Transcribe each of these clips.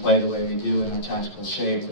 play the way we do in our tactical shape.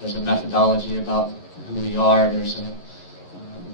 There's a methodology about who we are. There's a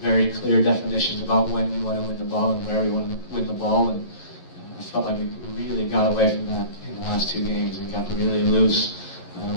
very clear definitions about when we want to win the ball and where we want to win the ball. And I felt like we really got away from that in the last 2 games and got really loose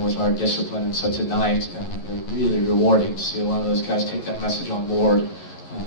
with our discipline. And so tonight, it was really rewarding to see one of those guys take that message on board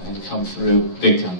and come through big time.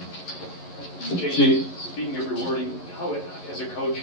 Jason, speaking of rewarding, as a coach,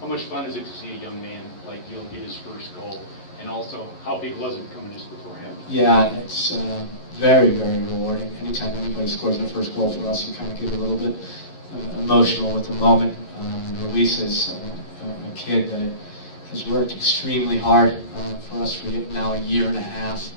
how much fun is it to see a young man like Gil get his first goal? And also, how big was it coming just beforehand? Yeah, it's very, very rewarding. Anytime anybody scores their first goal for us, you kind of get a little bit emotional with the moment. Luis is a kid that has worked extremely hard for us for now a year and a half.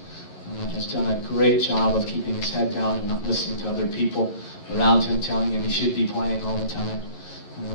Has done a great job of keeping his head down and not listening to other people around him telling him he should be playing all the time.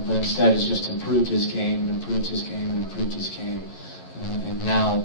But instead has just improved his game, and improved his game, and improved his game. And now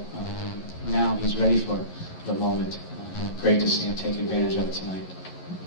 he's ready for the moment. Great to see him take advantage of it tonight.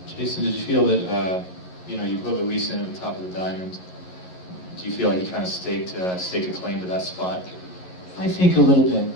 Jason, did you feel that you put Luis in at the top of the diamond? Do you feel like he kind of staked a claim to that spot? I think a little bit.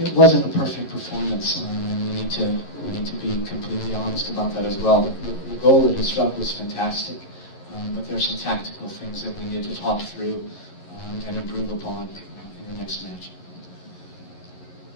It wasn't a perfect performance, and we need to be completely honest about that as well. The goal that he struck was fantastic, but there's some tactical things that we need to talk through and improve upon in the next match.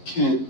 Can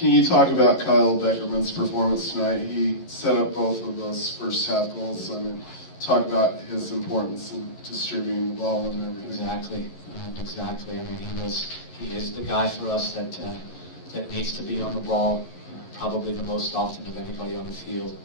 you talk about Kyle Beckerman's performance tonight? He set up both of those first half goals. Talk about his importance in distributing the ball and everything. Exactly. I mean, he is the guy for us that needs to be on the ball, probably the most often of anybody on the field.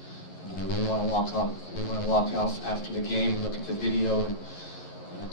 We want to walk off after the game, look at the video, and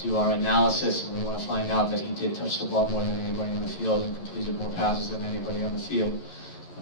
do our analysis, and we want to find out that he did touch the ball more than anybody on the field and completed more passes than anybody on the field.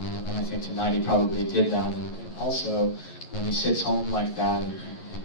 And I think tonight he probably did that. And also, when he sits home like that and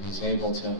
he's able to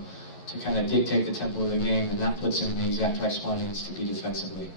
kind of dictate the tempo of the game, and that puts him in the exact right spot he needs to be defensively.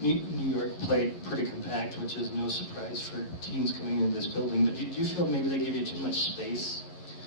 New York played pretty compact, which is no surprise for teams coming into this building. But do you feel maybe they give you too much space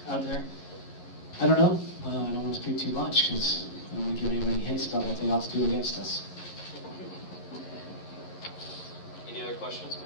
out there? I don't know. I don't want to speak too much because I don't want to give anybody hints about what they ought to do against us. Any other questions?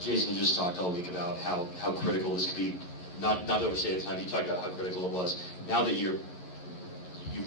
Jason, you just talked all week about how critical this could be. Not to overstate the time, you talked about how critical it was. Now that you've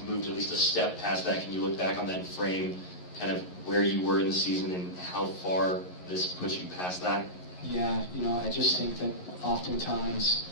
moved at least a step past that, can you look back on that frame, kind of where you were in the season and how far this puts you past that? Yeah, I just think that oftentimes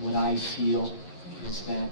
what I feel is that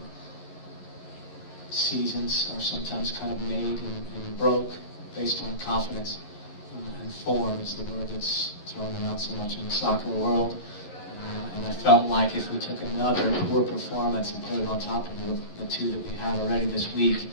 seasons are sometimes kind of made and broke based on confidence. And form is the word that's thrown around so much in the soccer world. And I felt like if we took another poor performance and put it on top of the 2 that we had already this week,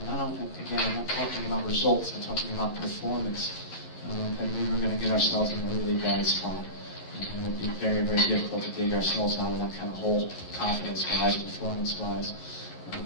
and I'm not talking about results, I'm talking about performance, then we were going to get ourselves in a really bad spot. And it would be very, very difficult to dig ourselves out of that kind of hole, confidence-wise, performance-wise.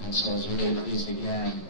And so I was really pleased again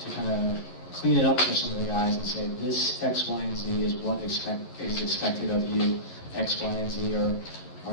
to kind of clean it up for some of the guys and say, this X, Y, and Z is what is expected of you. X, Y, and Z are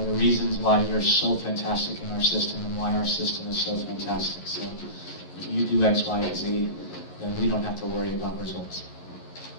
the reasons why you're so fantastic in our system and why our system is so fantastic. So if you do X, Y, and Z, then we don't have to worry about results.